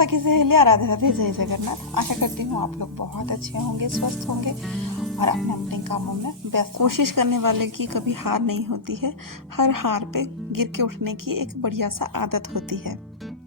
सखी सहेलियां, राधे राधे, जय जगन्नाथ। आशा करती हूँ आप लोग बहुत अच्छे होंगे, स्वस्थ होंगे और अपने अपने कामों में व्यस्त। कोशिश करने वाले की कभी हार नहीं होती है, हर हार पे गिर के उठने की एक बढ़िया सा आदत होती है।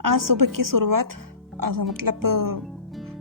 आज सुबह की शुरुआत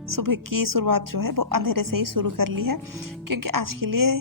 सुबह की शुरुआत जो है वो अंधेरे से ही शुरू कर ली है, क्योंकि आज के लिए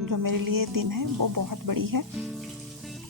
जो मेरे लिए दिन है वो बहुत बड़ी है,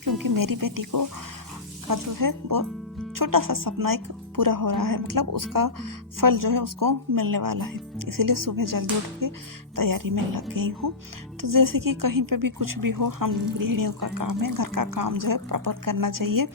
क्योंकि मेरी बेटी को का जो है वो छोटा सा सपना एक पूरा हो रहा है, मतलब उसका फल जो है उसको मिलने वाला है। इसीलिए सुबह जल्दी उठ के तैयारी में लग गई हूँ। तो जैसे कि कहीं पे भी कुछ भी हो, हम गृहिणियों का काम है, घर का काम जो है प्रॉपर करना चाहिए।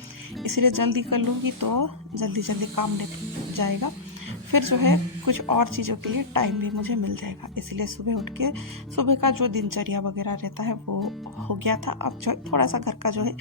इसीलिए जल्दी कर लूँगी तो जल्दी जल्दी काम निपट जाएगा, फिर जो है कुछ और चीज़ों के लिए टाइम भी मुझे मिल जाएगा। इसलिए सुबह उठ के सुबह का जो दिनचर्या वगैरह रहता है वो हो गया था। अब जो थोड़ा सा घर का जो है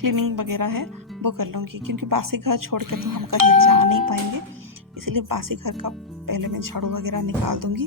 क्लीनिंग वगैरह है वो कर लूँगी, क्योंकि बासी घर छोड़ के तो हम कहीं जा नहीं पाएंगे। इसलिए बासी घर का पहले मैं झाड़ू वगैरह निकाल दूँगी,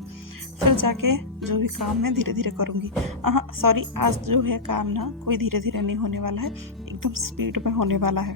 फिर जाके जो भी काम मैं धीरे धीरे करूँगी। हाँ सॉरी, आज जो है काम ना कोई धीरे धीरे नहीं होने वाला है, एकदम स्पीड में होने वाला है।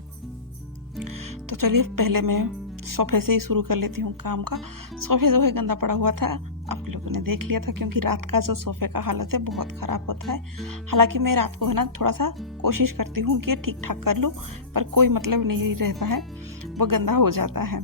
तो चलिए पहले मैं सोफे से ही शुरू कर लेती हूँ काम का। सोफे जो है गंदा पड़ा हुआ था, आप लोगों ने देख लिया था, क्योंकि रात का जो सोफे का हालत है बहुत ख़राब होता है। हालांकि मैं रात को है ना थोड़ा सा कोशिश करती हूँ कि ठीक ठाक कर लूँ, पर कोई मतलब नहीं रहता है, वो गंदा हो जाता है।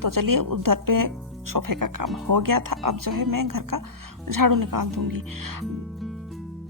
तो चलिए उधर पे सोफे का काम हो गया था। अब जो है मैं घर का झाड़ू निकाल दूँगी।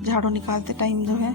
झाड़ू निकालते टाइम जो है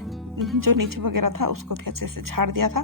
जो नीचे वगैरह था उसको भी अच्छे से झाड़ दिया था।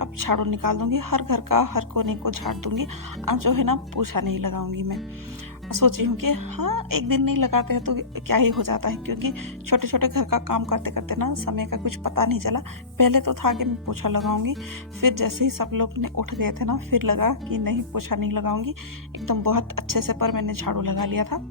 अब झाड़ू निकाल दूंगी, हर घर का हर कोने को झाड़ दूंगी। आज जो है ना पोछा नहीं लगाऊंगी। मैं सोची हूँ कि हाँ एक दिन नहीं लगाते हैं तो क्या ही हो जाता है, क्योंकि छोटे छोटे घर का काम करते करते ना समय का कुछ पता नहीं चला। पहले तो था कि मैं पोछा लगाऊंगी, फिर जैसे ही सब लोग ने उठ गए थे ना फिर लगा कि नहीं पोछा नहीं लगाऊंगी एकदम बहुत अच्छे से, पर मैंने झाड़ू लगा लिया था।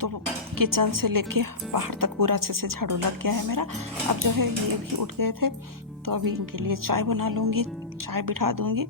तो किचन से लेके बाहर तक पूरा अच्छे से झाड़ू लग गया है मेरा। अब जो है ये भी उठ गए थे, तो अभी इनके लिए चाय बना लूँगी, चाय बिठा दूँगी।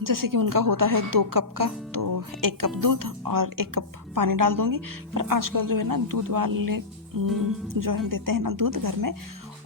जैसे कि उनका होता है 2 कप का, तो 1 कप दूध और 1 कप पानी डाल दूँगी। पर आजकल जो है ना दूध वाले जो हम देते हैं ना दूध घर में,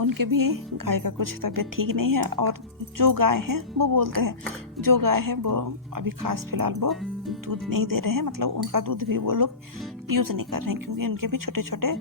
उनके भी गाय का कुछ तबीयत ठीक नहीं है, और जो गाय हैं वो बोलते हैं जो गाय है वो अभी खास फिलहाल वो दूध नहीं दे रहे हैं, मतलब उनका दूध भी वो लोग यूज़ नहीं कर रहे हैं, क्योंकि उनके भी छोटे छोटे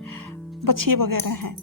बछिए वगैरह हैं,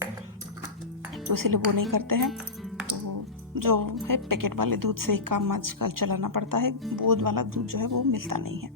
तो इसीलिए वो नहीं करते हैं। तो जो है पैकेट वाले दूध से ही काम आजकल चलाना पड़ता है, दूध वाला दूध जो है वो मिलता नहीं है।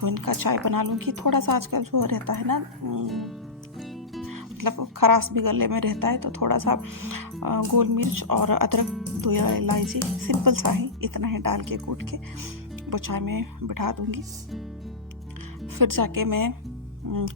तो इनका चाय बना लूँगी। थोड़ा सा आजकल जो रहता है ना मतलब खराश भी गले में रहता है, तो थोड़ा सा गोल मिर्च और अदरक, 2 इलायची, सिंपल सा ही इतना ही डाल के कूट के वो चाय में बिठा दूँगी। फिर जाके मैं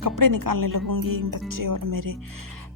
कपड़े निकालने लगूँगी, बच्चे और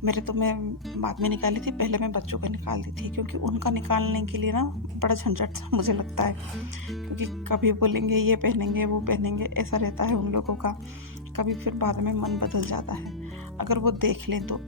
मेरे तो मैं बाद में निकाली थी, पहले मैं बच्चों का निकाल दी थी, क्योंकि उनका निकालने के लिए ना बड़ा झंझट सा मुझे लगता है, क्योंकि कभी बोलेंगे ये पहनेंगे वो पहनेंगे, ऐसा रहता है उन लोगों का। कभी फिर बाद में मन बदल जाता है, अगर वो देख लें तो।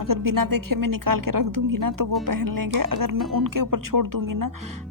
अगर बिना देखे मैं निकाल के रख दूँगी ना तो वो पहन लेंगे, अगर मैं उनके ऊपर छोड़ दूँगी ना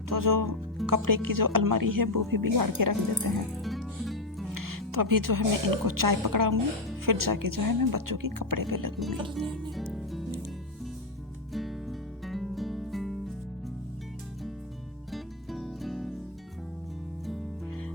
तो जो कपड़े की जो अलमारी है वो भी बिगाड़ के रख देते हैं। तो अभी जो है मैं इनको चाय पकड़ाऊँगी, फिर जाके जो है मैं बच्चों के कपड़े पे लगूँगी।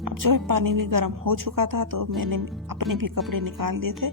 अब जो है पानी भी गर्म हो चुका था, तो मैंने अपने भी कपड़े निकाल दिए थे।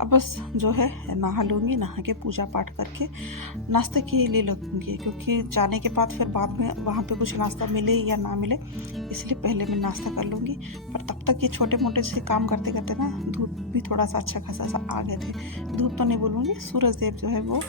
अब बस जो है नहा लूँगी, नहा के पूजा पाठ करके नाश्ते के लिए लगूँगी, क्योंकि जाने के बाद फिर बाद में वहाँ पे कुछ नाश्ता मिले या ना मिले, इसलिए पहले मैं नाश्ता कर लूँगी। पर तब तक ये छोटे मोटे से काम करते करते ना धूप भी थोड़ा सा अच्छा खासा सा आ गए थे। धूप तो नहीं बोलूँगी, सूरज देव जो है वो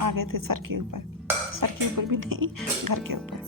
आ गए थे सर के ऊपर भी नहीं, घर के ऊपर।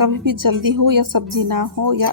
कभी भी जल्दी हो या सब्जी ना हो या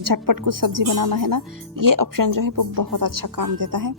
झटपट कुछ सब्जी बनाना है ना, ये ऑप्शन जो है वो बहुत अच्छा काम देता है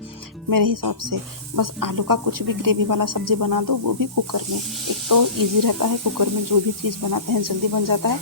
मेरे हिसाब से। बस आलू का कुछ भी ग्रेवी वाला सब्जी बना दो, वो भी कुकर में। एक तो इजी रहता है, कुकर में जो भी चीज़ बनाते हैं जल्दी बन जाता है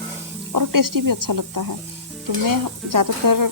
और टेस्टी भी अच्छा लगता है। तो मैं ज़्यादातर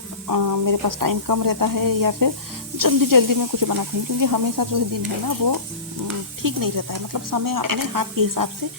मेरे पास टाइम कम रहता है या फिर जल्दी जल्दी में कुछ बनाती हूँ, क्योंकि हमेशा जो दिन है ना वो ठीक नहीं रहता है, मतलब समय अपने हाथ के हिसाब से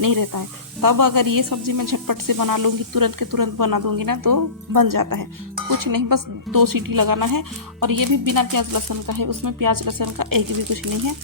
नहीं रहता है। तब अगर ये सब्ज़ी मैं झटपट से बना लूँगी, तुरंत के तुरंत बना दूँगी ना, तो बन जाता है। कुछ नहीं, बस 2 सीटी लगाना है। और ये भी बिना प्याज लहसुन का है, उसमें प्याज लहसुन का एक भी कुछ नहीं है।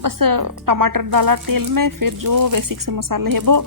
बस टमाटर डाला तेल में, फिर जो बेसिक से मसाले हैं वो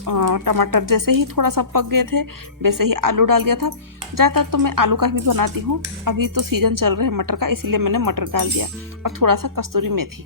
टमाटर जैसे ही थोड़ा सा पक गए थे वैसे ही आलू डाल दिया था। ज़्यादातर तो मैं आलू का भी बनाती हूँ, अभी तो सीज़न चल रहा है मटर का, इसीलिए मैंने मटर डाल दिया और थोड़ा सा कस्तूरी मेथी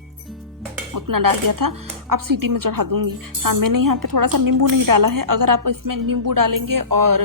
उतना डाल दिया था। अब सीटी में चढ़ा दूँगी। हाँ, मैंने यहाँ पे थोड़ा सा नींबू नहीं डाला है। अगर आप इसमें नींबू डालेंगे और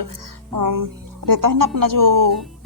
रहता है ना अपना जो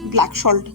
ब्लैक सॉल्ट,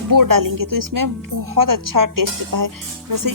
वो डालेंगे तो इसमें बहुत अच्छा टेस्ट आता है। वैसे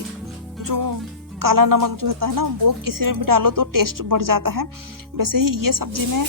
जो काला नमक जो होता है ना, वो किसी में भी डालो तो टेस्ट बढ़ जाता है। वैसे ही ये सब्ज़ी में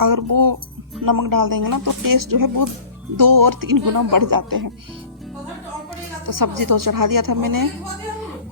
अगर वो नमक डाल देंगे ना तो टेस्ट जो है वो 2 और 3 गुना बढ़ जाते हैं। तो सब्ज़ी तो चढ़ा दिया था मैंने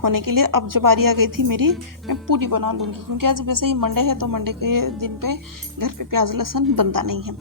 होने के लिए। अब जो बारी आ गई थी मेरी, मैं पूरी बना लूँगी, क्योंकि आज वैसे ही मंडे है तो मंडे के दिन पे घर पे प्याज लहसुन बनता नहीं है।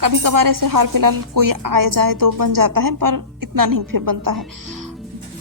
कभी कभार ऐसे हाल फिलहाल कोई आए जाए तो बन जाता है, पर इतना नहीं फिर बनता है।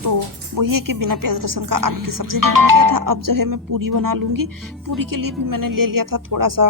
तो वही है कि बिना प्याज लहसुन का आलू की सब्ज़ी बना लिया था। अब जो है मैं पूरी बना लूँगी। पूरी के लिए भी मैंने ले लिया था थोड़ा सा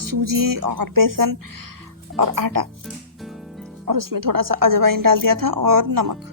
सूजी और बेसन और आटा, और उसमें थोड़ा सा अजवाइन डाल दिया था और नमक।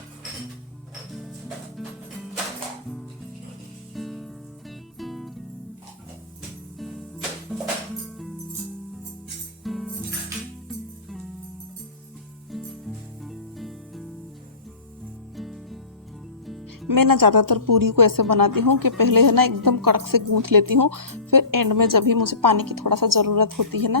मैं ना ज़्यादातर पूरी को ऐसे बनाती हूँ कि पहले है ना एकदम कड़क से गूँथ लेती हूँ, फिर एंड में जब भी मुझे पानी की थोड़ा सा ज़रूरत होती है ना,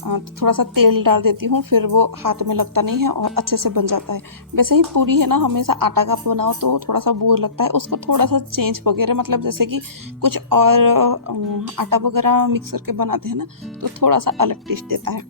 तो थोड़ा सा तेल डाल देती हूँ, फिर वो हाथ में लगता नहीं है और अच्छे से बन जाता है। वैसे ही पूरी है ना, हमेशा आटा का बनाओ तो थोड़ा सा बोर लगता है, उसको थोड़ा सा चेंज वगैरह, मतलब जैसे कि कुछ और आटा वगैरह मिक्स करके बनाते हैं ना, तो थोड़ा सा अलग टेस्ट देता है।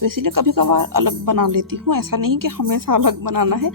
तो इसीलिए कभी कभार अलग बना लेती हूँ, ऐसा नहीं कि हमेशा अलग बनाना है,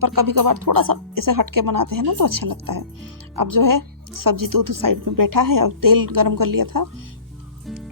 पर कभी कभार थोड़ा सा इसे हट के बनाते हैं ना तो अच्छा लगता है। अब जो है सब्जी तो उधर साइड में बैठा है और तेल गरम कर लिया था।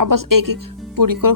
अब बस एक एक पूरी को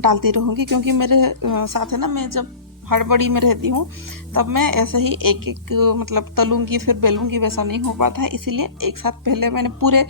डालती रहूँगी, क्योंकि मेरे साथ है ना, मैं जब हड़बड़ी में रहती हूँ तब मैं ऐसे ही एक एक मतलब तलूँगी फिर बेलूँगी, वैसा नहीं हो पाता है। इसीलिए एक साथ पहले मैंने पूरे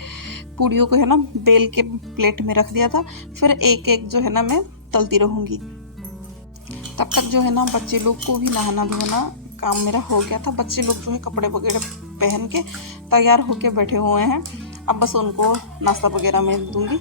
पूड़ियों को है ना बेल के प्लेट में रख दिया था, फिर एक एक जो है ना मैं तलती रहूँगी। तब तक जो है ना बच्चे लोग को भी नहाना धोना काम मेरा हो गया था। बच्चे लोग जो है कपड़े वगैरह पहन के तैयार होके बैठे हुए हैं, अब बस उनको नाश्ता वगैरह मैं दूंगी।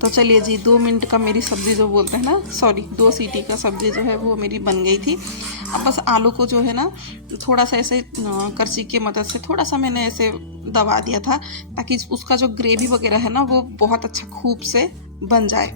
तो चलिए जी, 2 मिनट का मेरी सब्ज़ी जो बोलते हैं ना, सॉरी 2 सीटी का सब्ज़ी जो है वो मेरी बन गई थी। अब बस आलू को जो है ना थोड़ा सा ऐसे करछी की मदद से थोड़ा सा मैंने ऐसे दबा दिया था, ताकि उसका जो ग्रेवी वगैरह है ना वो बहुत अच्छा खूब से बन जाए,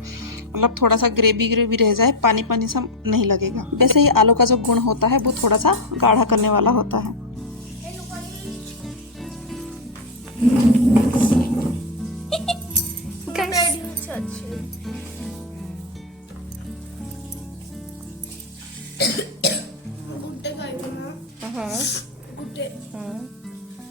मतलब थोड़ा सा ग्रेवी ग्रेवी रह जाए, पानी पानी सा नहीं लगेगा। वैसे ही आलू का जो गुण होता है वो थोड़ा सा गाढ़ा करने वाला होता है।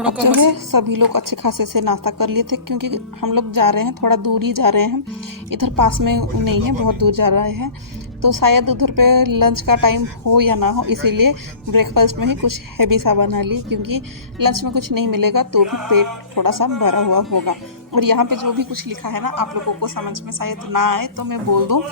अब जो है सभी लोग अच्छे खासे से नाश्ता कर लिए थे, क्योंकि हम लोग जा रहे हैं, थोड़ा दूर ही जा रहे हैं, इधर पास में नहीं है, बहुत दूर जा रहे हैं। तो शायद उधर पे लंच का टाइम हो या ना हो, इसीलिए ब्रेकफास्ट में ही कुछ हैवी सा बना ली, क्योंकि लंच में कुछ नहीं मिलेगा तो भी पेट थोड़ा सा भरा हुआ होगा। और यहाँ पे जो भी कुछ लिखा है ना, आप लोगों को समझ में शायद ना आए तो मैं बोल दूँ,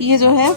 ये जो है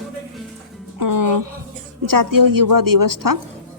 जातीय युवा दिवस था,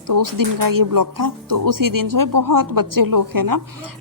तो उस दिन का ये ब्लॉग था। तो उसी दिन जो है बहुत बच्चे लोग हैं ना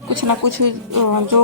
कुछ जो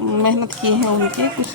मेहनत किए हैं उनके कुछ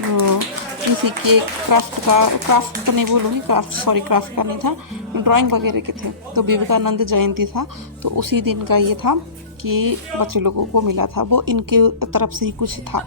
किसी के क्राफ्ट तो नहीं बोलूँगी, क्राफ्ट का नहीं था, ड्राइंग वगैरह के थे। तो विवेकानंद जयंती था, तो उसी दिन का ये था कि बच्चे लोगों को मिला था, वो इनके तरफ से ही कुछ था।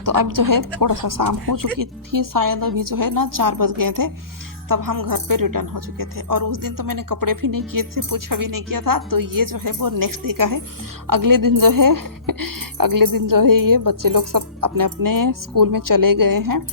तो अब जो है थोड़ा सा शाम हो चुकी थी, शायद अभी जो है ना 4 बज गए थे। तब हम घर पे रिटर्न हो चुके थे। और उस दिन तो मैंने कपड़े भी नहीं किए थे, पूछा भी नहीं किया था। तो ये जो है वो नेक्स्ट डे का है। अगले दिन जो है अगले दिन जो है ये बच्चे लोग सब अपने अपने स्कूल में चले गए हैं।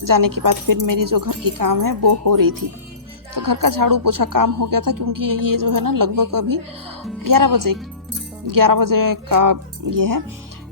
जाने के बाद फिर मेरी जो घर की काम है वो हो रही थी। तो घर का झाड़ू पोछा काम हो गया था, क्योंकि ये जो है ना लगभग अभी 11 बजे का ये है।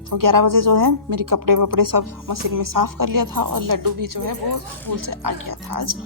तो 11 बजे जो है मेरे कपड़े वपड़े सब मशीन में साफ़ कर लिया था। और लड्डू भी जो है वो स्कूल से आ गया था आज।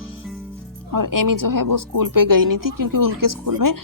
और एमी जो है वो स्कूल पे गई नहीं थी, क्योंकि उनके स्कूल में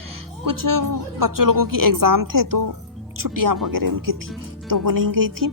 कुछ बच्चों लोगों की एग्ज़ाम थे, तो छुट्टियाँ वगैरह उनकी थी, तो वो नहीं गई थी।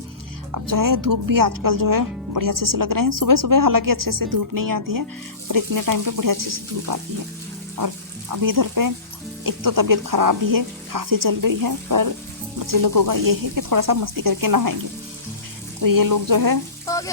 अब जो है धूप भी आजकल जो है बढ़िया अच्छे से लग रहे हैं। सुबह सुबह हालांकि अच्छे से धूप नहीं आती है, पर इतने टाइम पे बढ़िया अच्छे से धूप आती है। और अभी इधर पे एक तो तबीयत ख़राब भी है, खांसी चल रही है, पर बच्चे लोगों का ये है कि थोड़ा सा मस्ती करके नहाएंगे। तो ये लोग जो है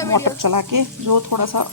मोटर चला के जो थोड़ा सा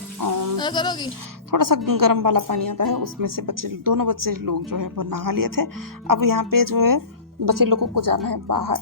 गर्म वाला पानी आता है उसमें से दोनों बच्चे लोग जो है वो नहा लिए थे। अब यहाँ पे जो है बच्चे लोगों को जाना है बाहर,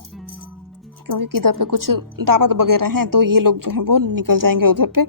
क्योंकि किधर पे कुछ दावत वगैरह हैं, तो ये लोग जो है वो निकल जाएंगे उधर पे।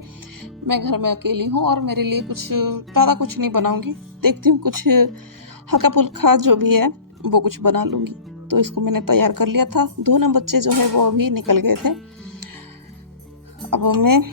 मैं घर में अकेली हूँ और मेरे लिए कुछ ज़्यादा कुछ नहीं बनाऊँगी, देखती हूँ कुछ हल्का फुल्का जो भी है वो कुछ बना लूँगी। तो इसको मैंने तैयार कर लिया था। दोनों बच्चे जो है वो अभी निकल गए थे। अब मैं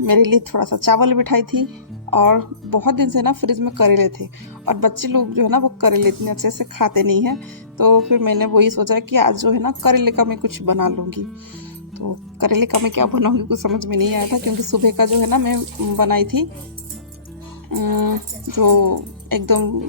मेरे लिए थोड़ा सा चावल बिठाई थी, और बहुत दिन से ना फ्रिज में करेले थे, और बच्चे लोग जो है ना वो करेले इतने अच्छे से खाते नहीं हैं। तो फिर मैंने वही सोचा कि आज जो है ना करेले का मैं कुछ बना लूँगी। तो करेले का मैं क्या बनाऊँगी कुछ समझ में नहीं आया था, क्योंकि सुबह का जो है ना मैं बनाई थी जो एकदम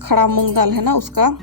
खड़ा मूंग दाल है ना, उसका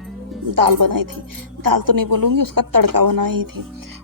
दाल बनाई थी। दाल तो नहीं बोलूँगी, उसका तड़का बनाई थी,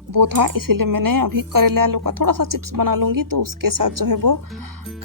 वो था। इसीलिए मैंने अभी करेले आलू का थोड़ा सा चिप्स बना लूँगी, तो उसके साथ जो है वो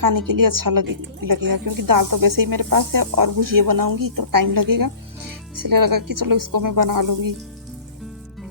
खाने के लिए अच्छा लगेगा। क्योंकि दाल तो वैसे ही मेरे पास है, और भुजिया बनाऊँगी तो टाइम लगेगा, इसलिए लगा कि चलो इसको मैं बना लूँगी।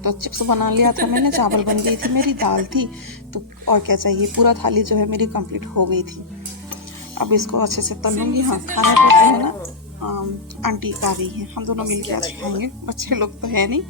तो चिप्स बना लिया था मैंने, चावल बन गई थी मेरी, दाल थी, तो और क्या चाहिए। पूरा थाली जो है मेरी कंप्लीट हो गई थी। अब इसको अच्छे से तल लूँगी। हाँ, खाने पे जो है ना आंटी आ रही है, हम दोनों मिलके आज खाएंगे। बच्चे लोग तो है नहीं,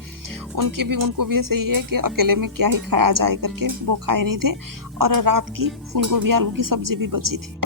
उनको भी ऐसे ही है कि अकेले में क्या ही खाया जाए करके, वो खाए नहीं थे। और रात की फूल गोभी आलू की सब्जी भी बची थी।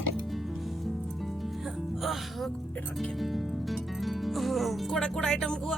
कोड़ा आइटम को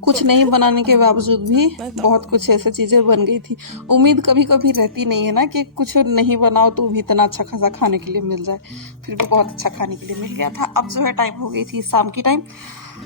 कुछ नहीं बनाने के बावजूद भी बहुत कुछ ऐसी चीज़ें बन गई थी। उम्मीद कभी कभी रहती नहीं है ना कि कुछ नहीं बनाओ तो भी इतना अच्छा खासा खाने के लिए मिल जाए। फिर भी बहुत अच्छा खाने के लिए मिल गया था। अब जो है टाइम हो गई थी शाम की टाइम,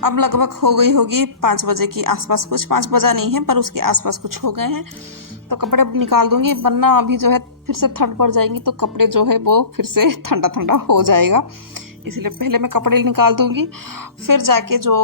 अब लगभग हो गई होगी 5 बजे के आसपास, कुछ 5 बजा नहीं है पर उसके आसपास कुछ हो गए हैं। तो कपड़े निकाल दूंगी, वरना अभी जो है फिर से ठंड पड़ जाएंगी, तो कपड़े जो है वो फिर से ठंडा ठंडा हो जाएगा। इसलिए पहले मैं कपड़े निकाल दूंगी, फिर जाके जो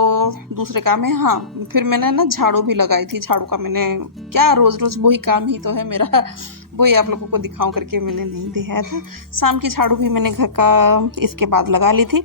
दूसरे काम है। हाँ, फिर मैंने ना झाड़ू भी लगाई थी। झाड़ू का मैंने क्या रोज़ रोज़ वही काम ही तो है मेरा, वही आप लोगों को दिखाऊं करके मैंने नहीं दिखाया था। शाम की झाड़ू भी मैंने घर का इसके बाद लगा ली थी।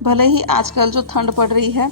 भले ही आजकल जो ठंड पड़ रही है,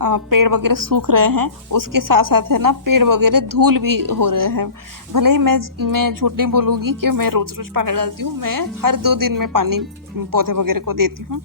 पेड़ वगैरह सूख रहे हैं, उसके साथ साथ है ना पेड़ वगैरह धूल भी हो रहे हैं। भले ही मैं झूठ नहीं बोलूँगी कि मैं रोज़ रोज़ पानी डालती हूँ, मैं हर 2 दिन में पानी पौधे वगैरह को देती हूँ,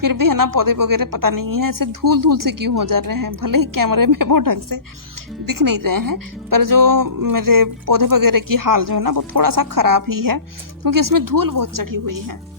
फिर भी है ना पौधे वगैरह पता नहीं है ऐसे धूल से क्यों हो जा रहे हैं। भले ही कैमरे में वो ढंग से दिख नहीं रहे हैं, पर जो मेरे पौधे वगैरह की हाल जो है ना वो थोड़ा सा ख़राब ही है, क्योंकि इसमें धूल बहुत चढ़ी हुई है।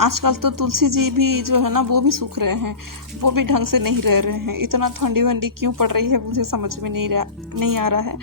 आजकल तो तुलसी जी भी जो है ना वो भी सूख रहे हैं, वो भी ढंग से नहीं रह रहे हैं। इतना ठंडी वंडी क्यों पड़ रही है मुझे समझ में नहीं आ रहा है।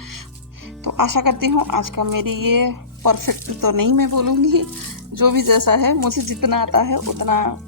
तो आशा करती हूँ आज का मेरी ये परफेक्ट तो नहीं मैं बोलूँगी, जो भी जैसा है मुझे जितना आता है उतना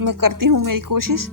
मैं करती हूँ मेरी कोशिश।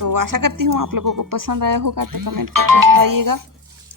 तो आशा करती हूँ आप लोगों को पसंद आया होगा, तो कमेंट करके बताइएगा।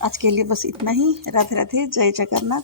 आज के लिए बस इतना ही। राधे राधे, जय जगन्नाथ।